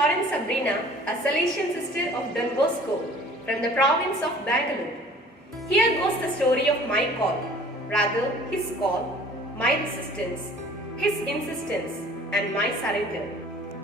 Florence Sabreena, a Salesian sister of Bosco from the province of Bangalore. Here goes the story of my call, rather his call, my resistance, his insistence, and my surrender.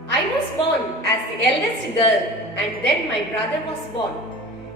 I was born as the eldest girl, and then my brother was born.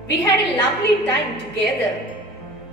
We had a lovely time together.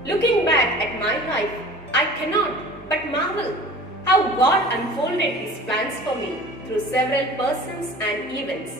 Looking back at my life, I cannot but marvel how God unfolded His plans for me through several persons and events.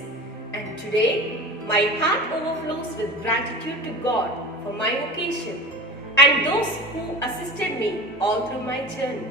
And today, my heart overflows with gratitude to God for my vocation and those who assisted me all through my journey.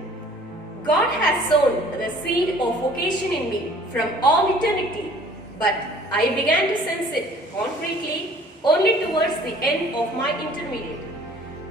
God has sown the seed of vocation in me from all eternity, but I began to sense it concretely only towards the end of my intermediate.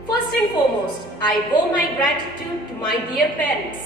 First and foremost, I owe my gratitude to my dear parents.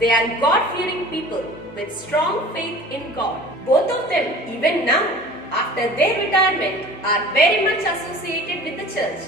They are God-fearing people with strong faith in God. Both of them, even now, after their retirement, are very much associated with the church.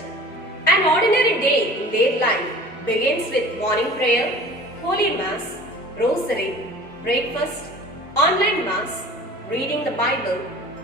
An ordinary day in their life begins with morning prayer, Holy Mass, Rosary, breakfast, online Mass, reading the Bible,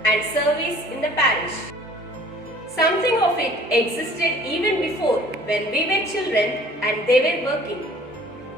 and service in the parish. Something of it existed even before when we were children and they were working.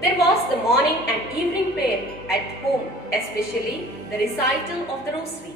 There was the morning and evening prayer at home, especially the recital of the Rosary,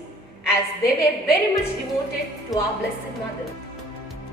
as they were very much devoted to our Blessed Mother.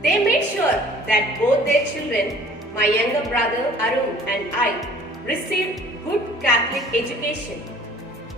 They made sure that both their children, my younger brother Arun and I, received good Catholic education,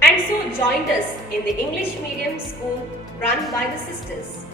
and so joined us in the English medium school run by the sisters.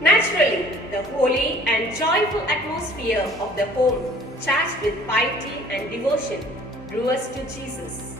Naturally, the holy and joyful atmosphere of the home, charged with piety and devotion, drew us to Jesus.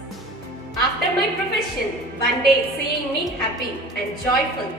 After my profession, one day seeing me happy and joyful,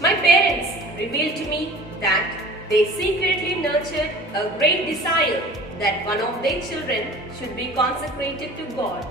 my parents revealed to me that they secretly nurtured a great desire that one of their children should be consecrated to God.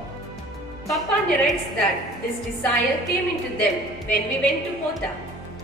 Papa narrates that this desire came into them when we went to Kota,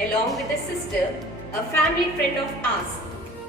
along with a sister, a family friend of ours,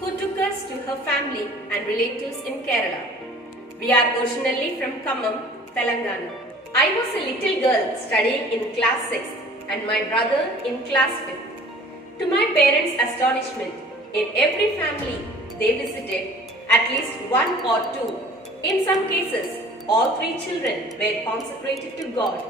who took us to her family and relatives in Kerala. We are originally from Khammam, Telangana. I was a little girl studying in class 6th and my brother in class 5th. To my parents' astonishment, in every family they visited, at least one or two, in some cases, all 3 children were consecrated to God.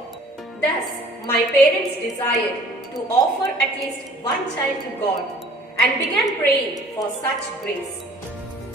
Thus, my parents desired to offer at least one child to God and began praying for such grace.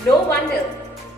No wonder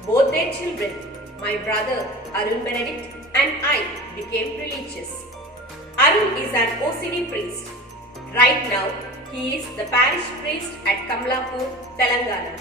both their children, my brother Arun Benedict and I, became religious. Arun is an OCD priest. Right now, he is the parish priest at Kamlapur, Telangana.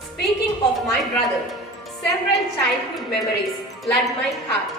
Speaking of my brother, several childhood memories flood my heart.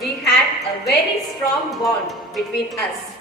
We had a very strong bond between us,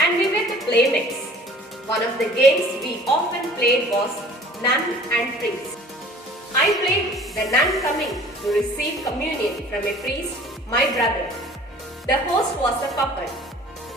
and we were the playmates. One of the games we often played was nun and priest. I played the nun coming to receive communion from a priest, my brother. The host was a puppet.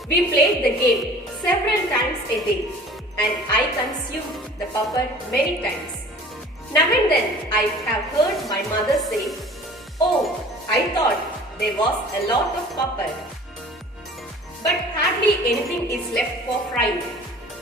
We played the game several times a day, and I consumed the puppet many times. Now and then I have heard my mother say, "Oh, I thought there was a lot of puppet." But hardly anything is left for frying.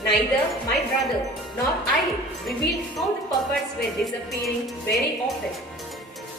Neither my brother nor I revealed how the puppets were disappearing very often.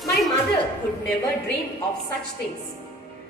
My mother could never dream of such things.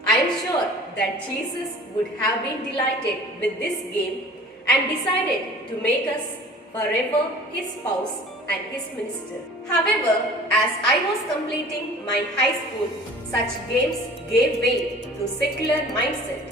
I am sure that Jesus would have been delighted with this game and decided to make us forever His spouse and His minister. However, as I was completing my high school, such games gave way to secular mindset.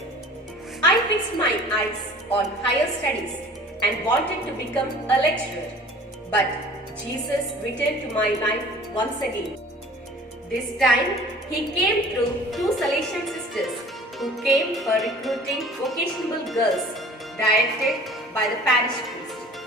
I fixed my eyes on higher studies and wanted to become a lecturer. But Jesus returned to my life once again. This time, He came through 2 Salesian sisters who came for recruiting vocational girls directed by the parish priest,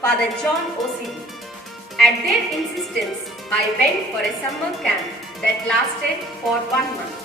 Father John OCD. At their insistence, I went for a summer camp that lasted for 1 month.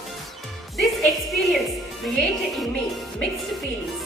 This experience created in me mixed feelings.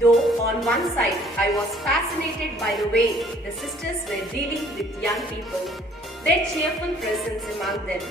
Though on one side I was fascinated by the way the sisters were dealing with young people, their cheerful presence among them,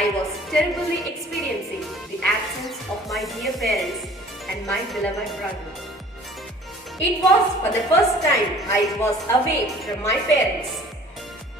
I was terribly experiencing the absence of my dear parents and my beloved brother. It was for the first time I was away from my parents.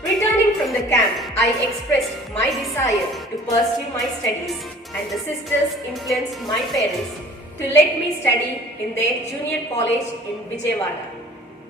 Returning from the camp, I expressed my desire to pursue my studies, and the sisters influenced my parents to let me study in their junior college in Vijayawada.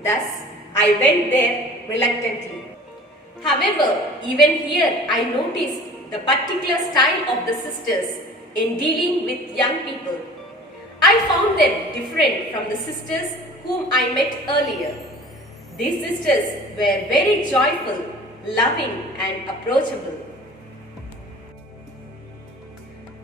Thus, I went there reluctantly. However, even here I noticed the particular style of the sisters in dealing with young people. I found them different from the sisters whom I met earlier. These sisters were very joyful, loving and approachable.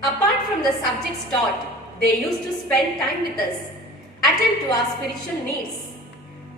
Apart from the subjects taught, they used to spend time with us, attend to our spiritual needs.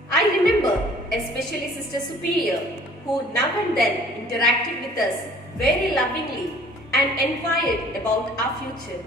I remember especially Sister Superior, who now and then interacted with us very lovingly and inquired about our future.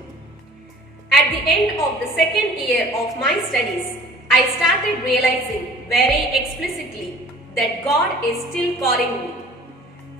At the end of the second year of my studies, I started realizing very explicitly that God is still calling me.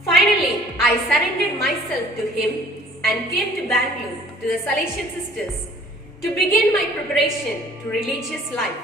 Finally, I surrendered myself to Him and came to Bangalore to the Salesian sisters to begin my preparation to religious life.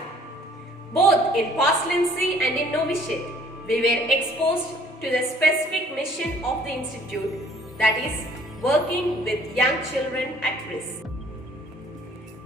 Both in postulancy and in novitiate, we were exposed to the specific mission of the institute, that is, working with young children at risk.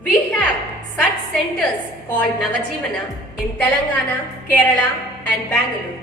We have such centers called Navajivana in Telangana, Kerala and Bangalore.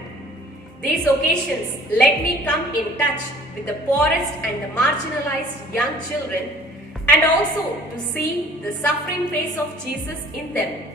These occasions let me come in touch with the poorest and the marginalized young children and also to see the suffering face of Jesus in them.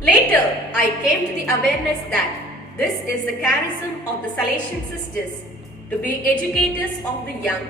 Later, I came to the awareness that this is the charism of the Salesian sisters to be educators of the young,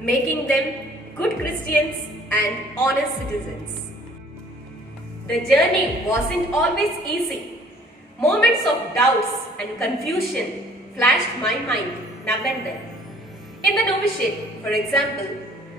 making them good Christians and honest citizens. The journey wasn't always easy. Moments of doubts and confusion flashed my mind now and then. In the novitiate, for example,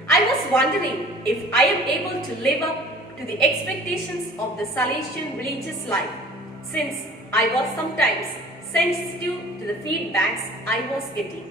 I was wondering if I am able to live up to the expectations of the Salesian religious life, since I was sometimes sensitive to the feedbacks I was getting.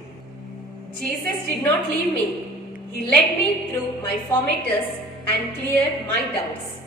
Jesus did not leave me. He led me through my formators and cleared my doubts.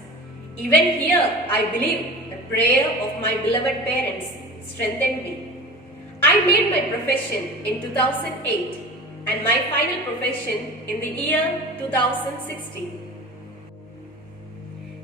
Even here, I believe the prayer of my beloved parents strengthened me. I made my profession in 2008 and my final profession in the year 2016.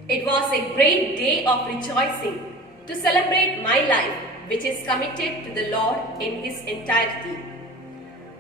It was a great day of rejoicing to celebrate my life, which is committed to the Lord in His entirety.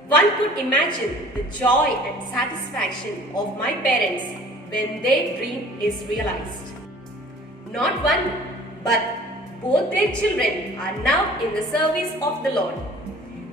One could imagine the joy and satisfaction of my parents when their dream is realized. Not one, but both their children are now in the service of the Lord.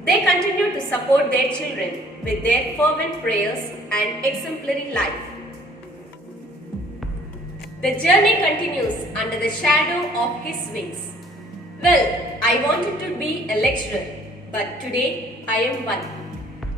They continue to support their children with their fervent prayers and exemplary life. The journey continues under the shadow of His wings. Well, I wanted to be a lecturer, but today I am one.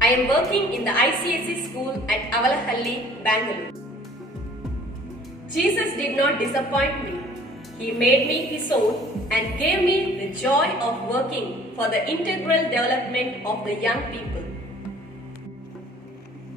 I am working in the ICSE school at Avalahalli, Bangalore. Jesus did not disappoint me. He made me His own and gave me the joy of working for the integral development of the young people.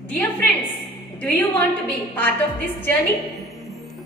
Dear friends, do you want to be part of this journey?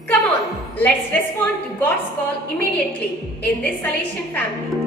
Come on, let's respond to God's call immediately in this Salesian family.